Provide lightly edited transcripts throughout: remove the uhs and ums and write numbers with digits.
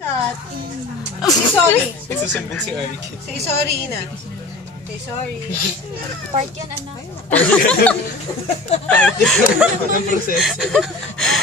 Say sorry. Nagsusumbong si Arky. Say sorry, Ina. Say sorry. Part yan, anak. Ang proseso.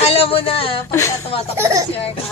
Alam mo na, pagka tumatakbo si Arka.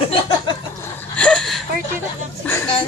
Part yan,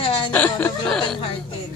anak. Broken hearted.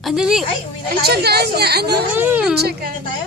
Ano ni? Ay, uwi na Ay, tayo. tsagaan niya. Ano? Uwi Tsagaan. na tayo?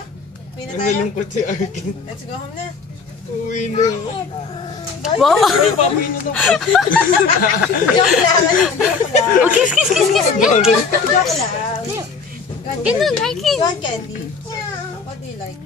Uwi na Ang tayo? nalungkot si Arky. Let's go home na. Uwi na. Wow! Ay, papoy niyo na po. Joke lang. Joke lang. Oh, kiss, kiss, kiss, kiss. Joke lang. Ganun, Arky. You want candy? What do you like?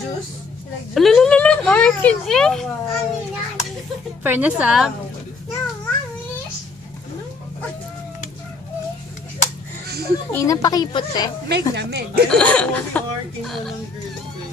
Juice? You like juice? Lalalala, Arkin eh. Fairness ah. Ina pakipot eh. Meg na, Meg. Si Arky walang girlfriend.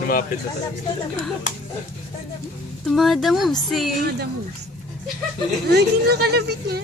Lumapit na tayo. Tumadamoves eh. Ay, kinakalabit niya.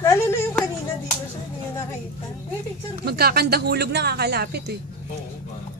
Lalo na yung kanina dito siya, hindi nyo nakita. May picture ka. Magkakandahulog na kakalapit eh.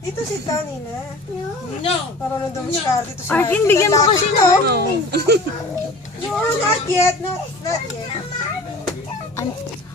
Dito sit down, Nina. No. Para nung dumiskar dito sa Arkin, bigyan mo kasi no. no. No, not yet. Not yet.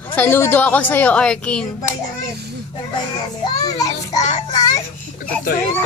Saludo ako sa'yo, Arkin. Nagbay na met. Nagbay na met. Ito, ito.